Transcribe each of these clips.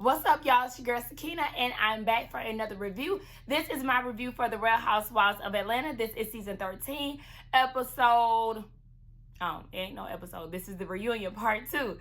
What's up, y'all? It's your girl Sakina, and I'm back for another review. This is my review for the Real Housewives of Atlanta. This is season 13, episode... Oh, it ain't no episode. This is the reunion part 2.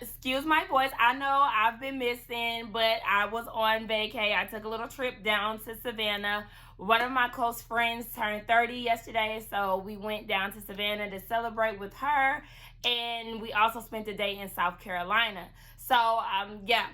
Excuse my voice. I know I've been missing, but I was on vacay. I took a little trip down to Savannah. One of my close friends turned 30 yesterday, so we went down to Savannah to celebrate with her, and we also spent the day in South Carolina. So, yeah.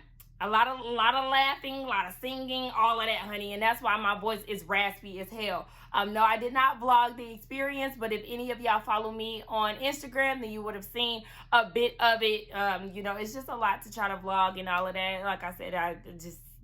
A lot of laughing, a lot of singing, all of that, honey. And that's why my voice is raspy as hell. No, I did not vlog the experience, but if any of y'all follow me on Instagram, then you would have seen a bit of it. You know, it's just a lot to try to vlog and all of that. Like I said,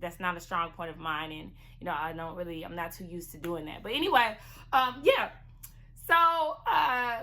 that's not a strong point of mine. And, you know, I'm not too used to doing that. But anyway, yeah. So,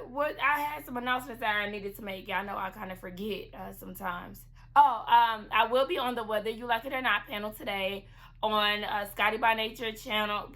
what I had some announcements that I needed to make. Y'all know I kind of forget sometimes. I will be on the Whether You Like It or Not panel today on Scotty by Nature channel.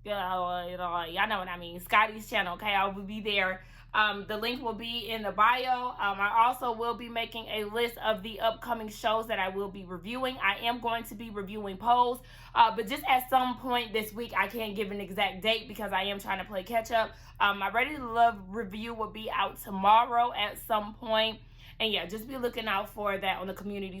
Y'all know what I mean. Scotty's channel, okay? I will be there. The link will be in the bio. I also will be making a list of the upcoming shows that I will be reviewing. I am going to be reviewing polls, but just at some point this week, I can't give an exact date because I am trying to play catch up. My Ready to Love review will be out tomorrow at some point. And yeah, just be looking out for that on the community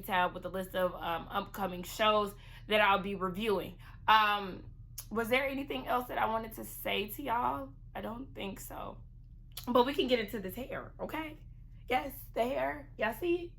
tab with a list of upcoming shows that I'll be reviewing. Was there anything else that I wanted to say to y'all? I don't think so. But we can get into this hair, okay? Yes, the hair. Y'all see?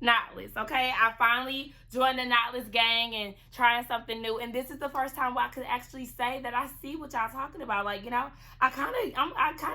Knotless, okay? I finally joined the knotless gang and trying something new. And this is the first time where I could actually say that I see what y'all talking about. Like, you know, I kind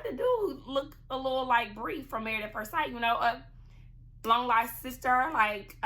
of do look a little like Bree from Married at First Sight, you know? Long life sister, like,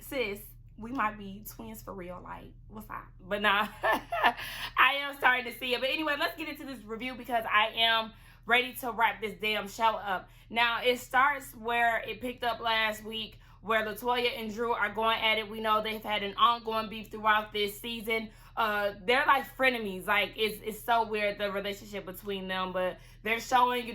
sis, we might be twins for real, like, what's up? But nah, I am starting to see it. But anyway, let's get into this review because I am ready to wrap this damn show up. Now, it starts where it picked up last week, where LaToya and Drew are going at it. We know they've had an ongoing beef throughout this season. They're like frenemies. Like, it's so weird, the relationship between them. But they're showing, you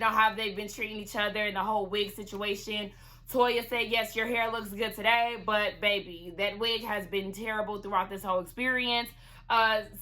know, how they've been treating each other in the whole wig situation. Toya said, yes, your hair looks good today, but baby, that wig has been terrible throughout this whole experience.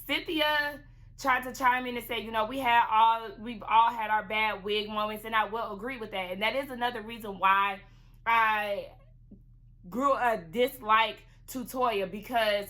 Cynthia tried to chime in and say, you know, we've all had our bad wig moments, and I will agree with that. And that is another reason why I grew a dislike to Toya, because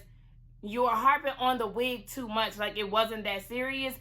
you are harping on the wig too much, like it wasn't that serious.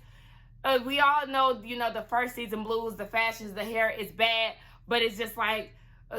We all know, you know, the first season blues, the fashions, the hair is bad, but it's just like,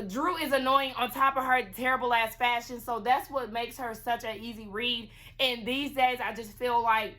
Drew is annoying on top of her terrible ass fashion, so that's what makes her such an easy read. And these days, I just feel like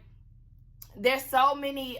there's so many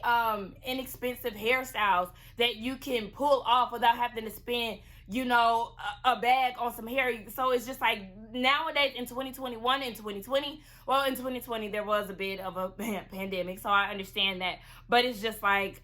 inexpensive hairstyles that you can pull off without having to spend, you know, a bag on some hair. So it's just like nowadays in 2021 and 2020, well, in 2020 there was a bit of a pandemic, so I understand that, but it's just like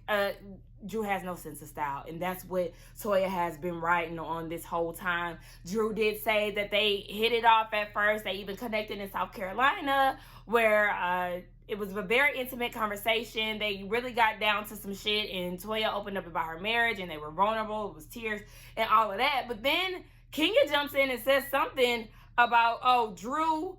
Drew has no sense of style, and that's what Toya has been writing on this whole time. Drew did say that they hit it off at first. They even connected in South Carolina, where it was a very intimate conversation. They really got down to some shit, and Toya opened up about her marriage, and they were vulnerable. It was tears and all of that. But then Kenya jumps in and says something about, oh, Drew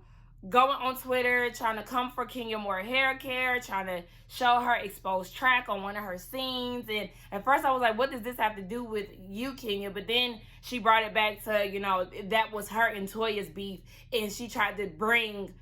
going on Twitter, trying to come for Kenya more hair care, trying to show her exposed track on one of her scenes. And at first I was like, what does this have to do with you, Kenya? But then she brought it back to, you know, that was her and Toya's beef, and she tried to bring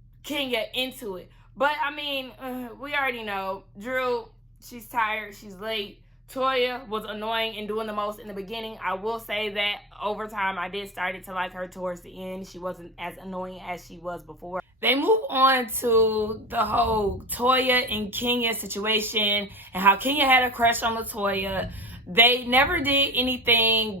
Kenya into it. But, I mean, we already know. Drew, she's tired, she's late. Toya was annoying and doing the most in the beginning. I will say that over time, I did start to like her towards the end. She wasn't as annoying as she was before. They move on to the whole Toya and Kenya situation and how Kenya had a crush on LaToya. They never did anything,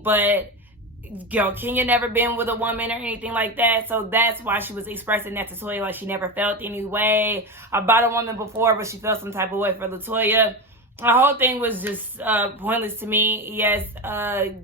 but you know, Kenya never been with a woman or anything like that, so that's why she was expressing that to Toya, like she never felt any way about a woman before, but she felt some type of way for LaToya. The whole thing was just pointless to me. Yes,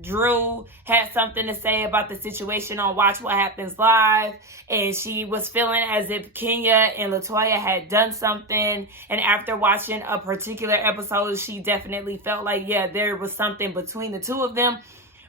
Drew had something to say about the situation on Watch What Happens Live, and she was feeling as if Kenya and LaToya had done something, and after watching a particular episode, she definitely felt like, yeah, there was something between the two of them.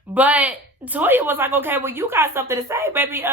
But Toya was like, okay, well, you got something to say, baby.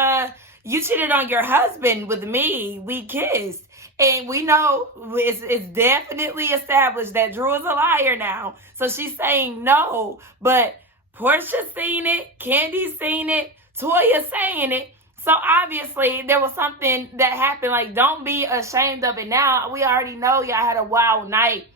you cheated on your husband with me. We kissed. And we know it's definitely established that Drew is a liar now. So she's saying no. But Portia's seen it. Candy's seen it. Toya's saying it. So obviously there was something that happened. Like, don't be ashamed of it now. We already know y'all had a wild night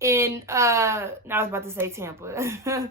in, I was about to say Tampa,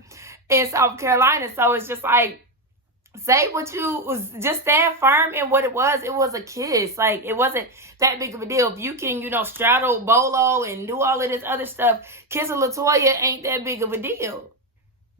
in South Carolina. So it's just like, say what you was, just stand firm in what it was. It was a kiss. Like, it wasn't that big of a deal. If you can, straddle Bolo and do all of this other stuff, kissing LaToya ain't that big of a deal.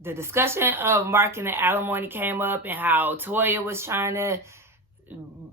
The discussion of Mark and the alimony came up and how Toya was trying to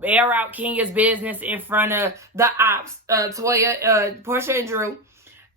air out Kenya's business in front of the ops, Portia and Drew.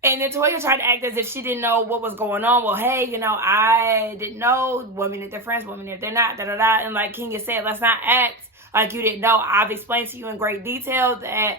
And then Toya tried to act as if she didn't know what was going on. Well, hey, I didn't know. 1 minute they're friends, 1 minute they're not, da-da-da. And like Kenya said, let's not act like you didn't know. I've explained to you in great detail that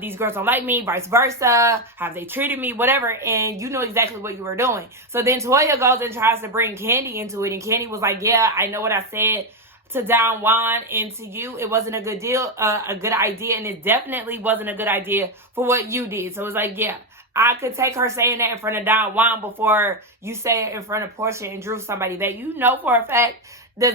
these girls don't like me, vice versa, how they treated me, whatever. And you know exactly what you were doing. So then Toya goes and tries to bring Candy into it. And Candy was like, yeah, I know what I said to Don Juan and to you. It wasn't a good deal, a good idea. And it definitely wasn't a good idea for what you did. So it was like, yeah, I could take her saying that in front of Don Juan before you say it in front of Portia and Drew, somebody that you know for a fact does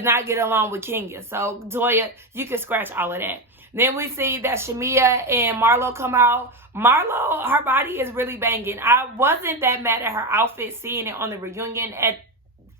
not get along with Kenya. So, Toya, you can scratch all of that. Then we see that Shamia and Marlo come out. Marlo, her body is really banging. I wasn't that mad at her outfit seeing it on the reunion. At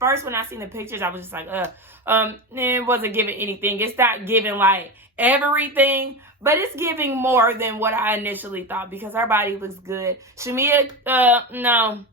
first, when I seen the pictures, I was just like, it wasn't giving anything. It's not giving, like, everything, but it's giving more than what I initially thought because her body looks good. Shamia, no,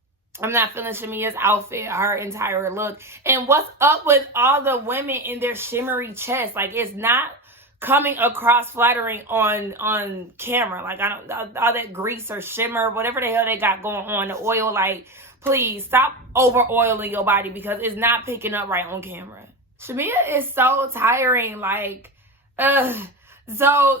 I'm not feeling Shamia's outfit, her entire look. And what's up with all the women in their shimmery chest? Like, it's not coming across flattering on camera. Like, I don't, all that grease or shimmer, whatever the hell they got going on, the oil, like, please stop over oiling your body because it's not picking up right on camera. Shamia is so tiring, like, so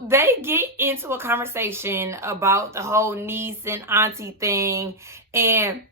they get into a conversation about the whole niece and auntie thing, and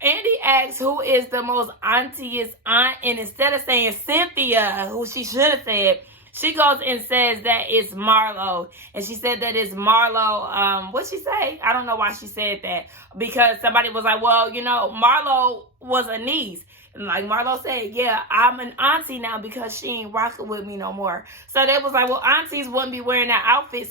Andy asks who is the most auntiest aunt, and instead of saying Cynthia, who she should have said, she goes and says that it's Marlo. And she said that it's Marlo. What'd she say? I don't know why she said that. Because somebody was like, well, Marlo was a niece. And like Marlo said, yeah, I'm an auntie now because she ain't rocking with me no more. So they was like, well, aunties wouldn't be wearing that outfit.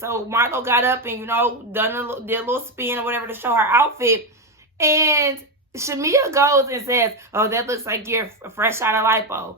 So Marlo got up and, did a little spin or whatever to show her outfit. And Shamia goes and says, oh, that looks like you're fresh out of lipo.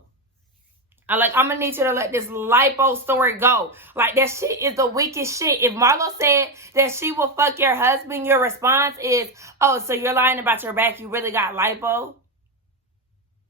I'm going to need you to let this lipo story go. Like, that shit is the weakest shit. If Marlo said that she will fuck your husband, your response is, oh, so you're lying about your back, you really got lipo?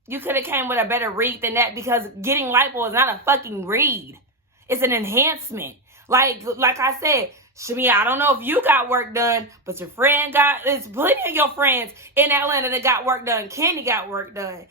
You could have came with a better read than that because getting lipo is not a fucking read. It's an enhancement. Like I said, Shamia, I don't know if you got work done, but your friend there's plenty of your friends in Atlanta that got work done. Candy got work done.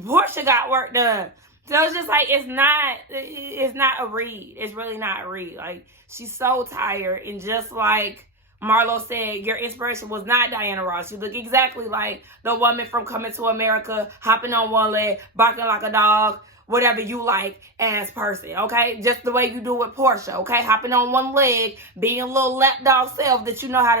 Portia got work done. So it's just like, it's not a read. It's really not a read. Like, she's so tired. And just like Marlo said, your inspiration was not Diana Ross. You look exactly like the woman from Coming to America, hopping on one leg, barking like a dog, whatever you like as person, okay? Just the way you do with Portia, okay? Hopping on one leg, being a little lapdog self that you know how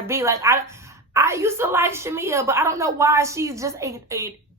to be. Like, I used to like Shamia, but I don't know why she's just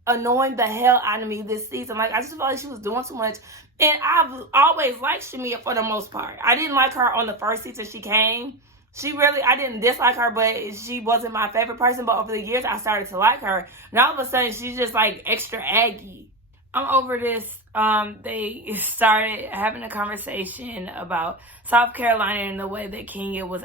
annoying the hell out of me this season. Like, I just felt like she was doing too much. And I've always liked Shamia for the most part. I didn't like her on the first season she came. I didn't dislike her, but she wasn't my favorite person. But over the years, I started to like her. And all of a sudden, she's just like extra aggy. I'm over this. They started having a conversation about South Carolina and the way that Kenya was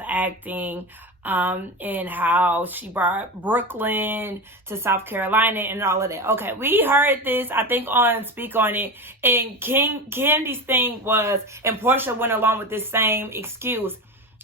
acting. And how she brought Brooklyn to South Carolina and all of that. Okay, we heard this, I think, on Speak On It. And Candy's thing was, and Portia went along with this same excuse,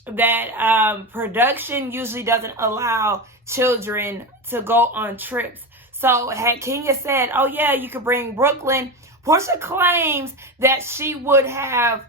that production usually doesn't allow children to go on trips. So had Kenya said, oh yeah, you could bring Brooklyn, Portia claims that she would have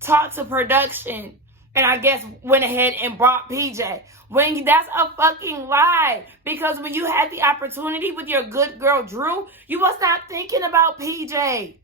talked to production and I guess went ahead and brought PJ. When that's a fucking lie. Because when you had the opportunity with your good girl Drew, you was not thinking about PJ.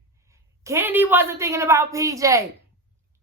Kandi wasn't thinking about PJ.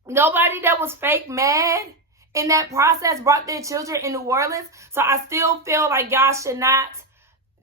Nobody that was fake mad in that process brought their children in New Orleans. So I still feel like y'all should not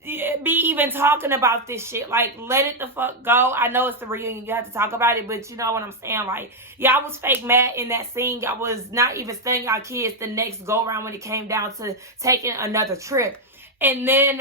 be even talking about this shit. Like, let it the fuck go. I know it's the reunion, you have to talk about it, but you know what I'm saying? Like, y'all was fake mad in that scene. Y'all was not even studying y'all kids the next go around when it came down to taking another trip. And then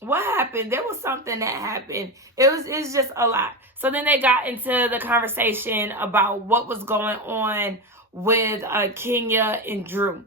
what happened? There was something that happened. It's just a lot. So then they got into the conversation about what was going on with Kenya and Drew.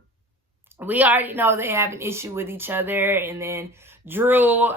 We already know they have an issue with each other. And then Drew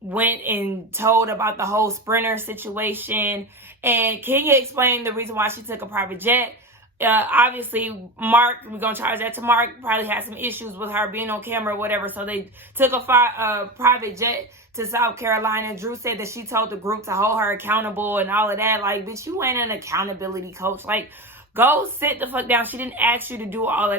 went and told about the whole Sprinter situation. And Kenya explained the reason why she took a private jet. Obviously, Mark, we're going to charge that to Mark, probably had some issues with her being on camera or whatever. So they took a private jet to South Carolina. Drew said that she told the group to hold her accountable and all of that. Like, bitch, you ain't an accountability coach. Like, go sit the fuck down. She didn't ask you to do all of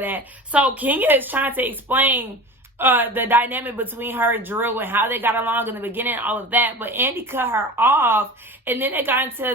that. So Kenya is trying to explain the dynamic between her and Drew and how they got along in the beginning, all of that. But Andy cut her off. And then they got into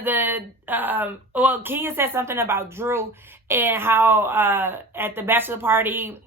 the, Kenya said something about Drew and how at the bachelor party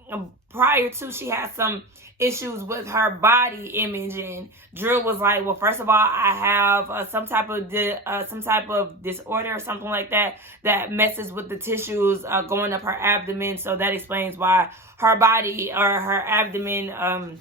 prior to, she had some issues with her body image, and Drew was like, well, first of all, I have some type of disorder or something like that messes with the tissues going up her abdomen, so that explains why her body or her abdomen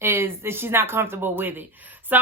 is she's not comfortable with it. So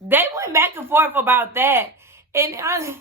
they went back and forth about that, and I'm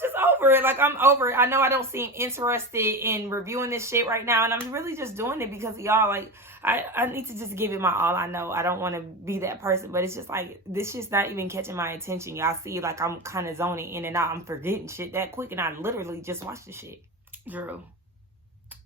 just over it. Like, I'm over it. I know I don't seem interested in reviewing this shit right now, and I'm really just doing it because of y'all. Like, I need to just give it my all. I know I don't want to be that person, but it's just like, this shit's not even catching my attention. Y'all see, like, I'm kind of zoning in and out. I'm forgetting shit that quick, and I literally just watched the shit. Drew.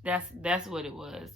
That's what it was.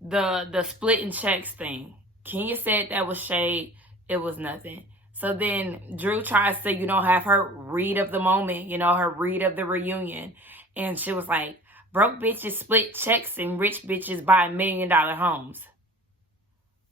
The splitting checks thing. Kenya said that was shade. It was nothing. So then Drew tries to, have her read of the moment, her read of the reunion. And she was like, broke bitches split checks and rich bitches buy $1 million homes.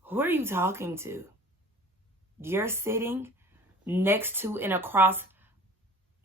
Who are you talking to? You're sitting next to and across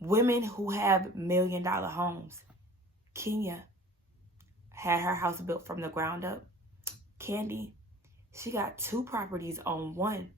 women who have $1 million homes. Kenya had her house built from the ground up. Kandi, she got 2 properties on one.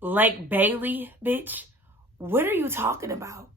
Lake Bailey, bitch. What are you talking about?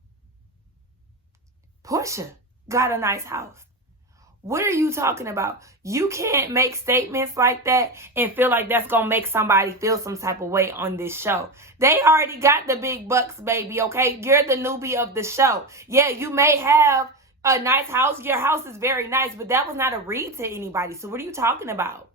Portia got a nice house. What are you talking about? You can't make statements like that and feel like that's going to make somebody feel some type of way on this show. They already got the big bucks, baby, okay? You're the newbie of the show. Yeah, you may have a nice house. Your house is very nice, but that was not a read to anybody. So what are you talking about?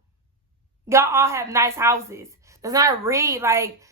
Y'all all have nice houses. That's not a read. Like,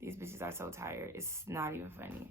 these bitches are so tired. It's not even funny.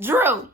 Drew,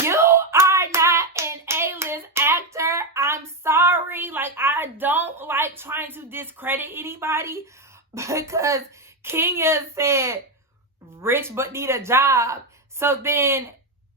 you are not an A-list actor. I'm sorry. Like, I don't like trying to discredit anybody because Kenya said rich but need a job. So then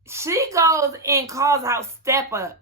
she goes and calls out Step Up.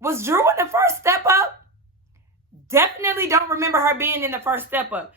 Was Drew in the first Step Up? Definitely don't remember her being in the first Step Up.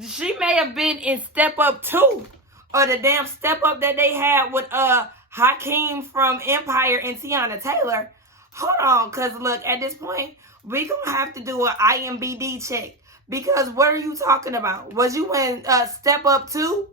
She may have been in Step Up 2 or the damn Step Up that they had with Hakeem from Empire and Tiana Taylor. Hold on, because look, at this point, we're going to have to do an IMBD check. Because what are you talking about? Was you in Step Up 2?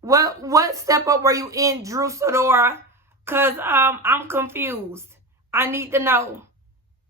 What Step Up were you in, Drew Sidora? Because I'm confused. I need to know.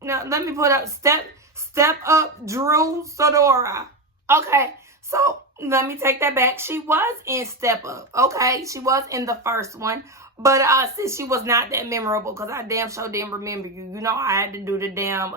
Now, let me put up Step Up Drew Sidora. Okay, so let me take that back. She was in Step Up. Okay, she was in the first one. But since she was not that memorable, because I damn sure didn't remember you. I had to do the damn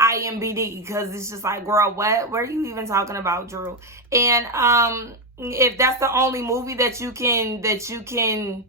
IMBD because it's just like, girl, what are you even talking about, Drew? And if that's the only movie that you can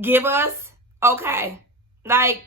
give us, okay. Like,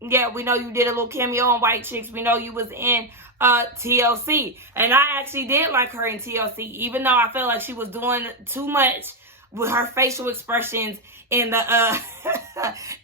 yeah, we know you did a little cameo on White Chicks. We know you was in TLC. And I actually did like her in TLC, even though I felt like she was doing too much with her facial expressions in the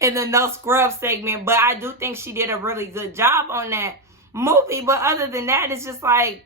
in the No Scrub segment. But I do think she did a really good job on that movie. But other than that, it's just like,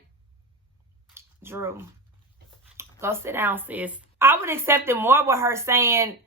Drew, Go sit down, sis. I would accept it more with her saying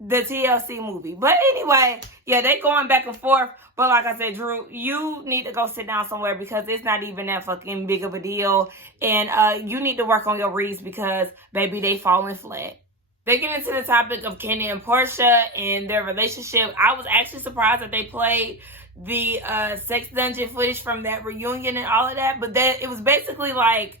the TLC movie. But anyway, yeah, they going back and forth. But like I said, Drew, you need to go sit down somewhere because it's not even that fucking big of a deal. And you need to work on your reads because, baby, they falling flat. They get into the topic of Kenny and Portia and their relationship. I was actually surprised that they played the sex dungeon footage from that reunion and all of that. But that it was basically like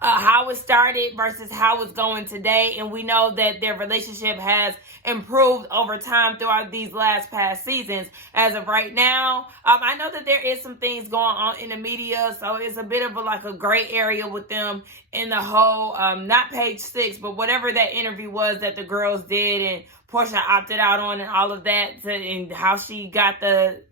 how it started versus how it's going today. And we know that their relationship has improved over time throughout these past seasons. As of right now, I know that there is some things going on in the media, so it's a bit of a gray area with them in the whole, not page 6, but whatever that interview was that the girls did and Portia opted out on and all of that, and how she got the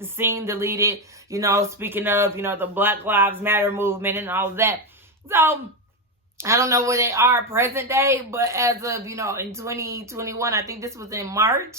scene deleted, you know, speaking of, you know, the Black Lives Matter movement and all of that. So I don't know where they are present day, but as of, you know, in 2021, I think this was in March,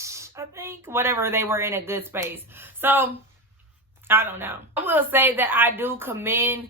whatever, they were in a good space. So, I don't know. I will say that I do commend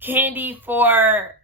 Candy for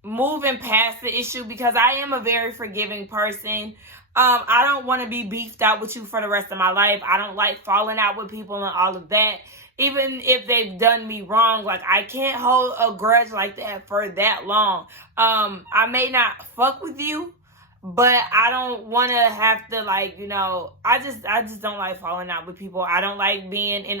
moving past the issue because I am a very forgiving person. I don't want to be beefed out with you for the rest of my life. I don't like falling out with people and all of that. Even if they've done me wrong, like, I can't hold a grudge like that for that long. I may not fuck with you, but I don't want to have to, like, you know, I just don't like falling out with people. I don't like being in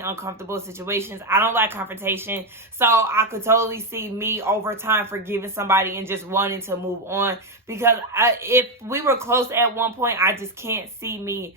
uncomfortable situations. I don't like confrontation. So I could totally see me over time forgiving somebody and just wanting to move on. Because if we were close at one point, I just can't see me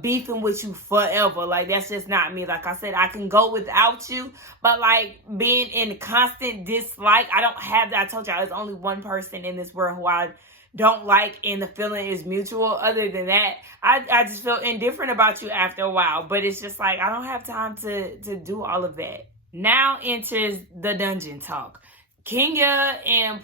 beefing with you forever. Like, that's just not me. Like I said, I can go without you, but like being in constant dislike, I don't have that. I told y'all, there's only one person in this world who I don't like, and the feeling is mutual. Other than that, I just feel indifferent about you after a while. But it's just like, I don't have time to do all of that. Now enters the dungeon talk. Kenya and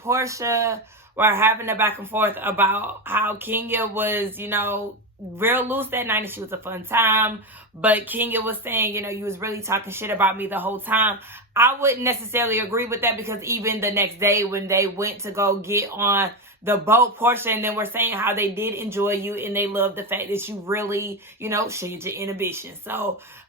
Portia were having a back and forth about how Kenya was, you know, real loose that night and she was a fun time. But Kenya was saying, you know, you was really talking shit about me the whole time. I wouldn't necessarily agree with that because even the next day when they went to go get on the boat, Portia and then were saying how they did enjoy you and they loved the fact that you really, you know, shared your inhibitions. So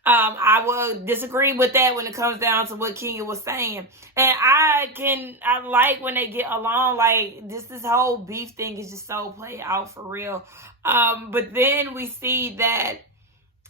I will disagree with that when it comes down to what Kenya was saying. And I like when they get along. Like, this whole beef thing is just so played out for real. But then we see that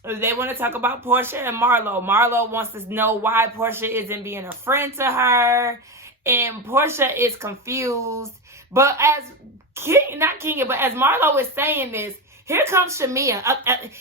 they want to talk about Portia and Marlo. Marlo wants to know why Portia isn't being a friend to her. And Portia is confused. But as as Marlo is saying this, here comes Shamia.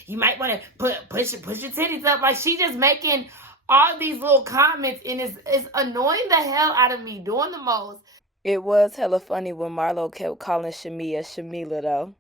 You might want to push your titties up. Like, she just making all these little comments, and it's annoying the hell out of me, doing the most. It was hella funny when Marlo kept calling Shamila, though.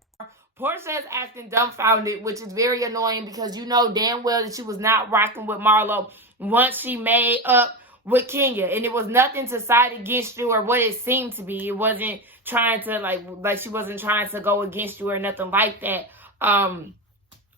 Portia is acting dumbfounded, which is very annoying because you know damn well that she was not rocking with Marlo once she made up with Kenya. And it was nothing to side against you or what it seemed to be. It wasn't trying to, like she wasn't trying to go against you or nothing like that,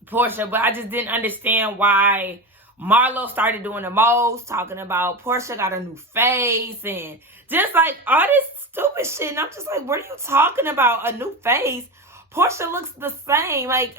Portia. But I just didn't understand why Marlo started doing the most, talking about Portia got a new face and just like all this stupid shit. And I'm just like, what are you talking about? A new face? Portia looks the same. Like,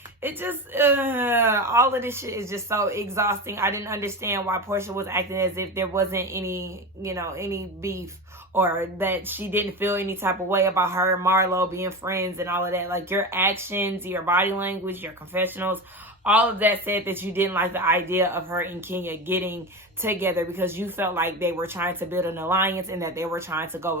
it just, all of this shit is just so exhausting. I didn't understand why Portia was acting as if there wasn't any, you know, any beef or that she didn't feel any type of way about her and Marlo being friends and all of that. Like, your actions, your body language, your confessionals, all of that said that you didn't like the idea of her and Kenya getting together because you felt like they were trying to build an alliance and that they were trying to go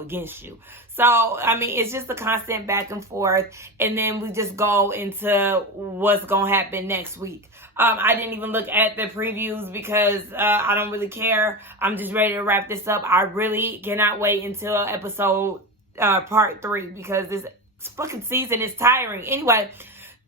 against you. So, I mean, it's just a constant back and forth. And then we just go into what's going to happen next week. I didn't even look at the previews because I don't really care. I'm just ready to wrap this up. I really cannot wait until episode part 3 because this fucking season is tiring. Anyway,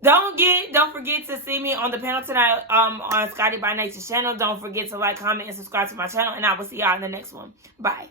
don't forget to see me on the panel tonight on Scotty by Nature's channel. Don't forget to like, comment, and subscribe to my channel. And I will see y'all in the next one. Bye.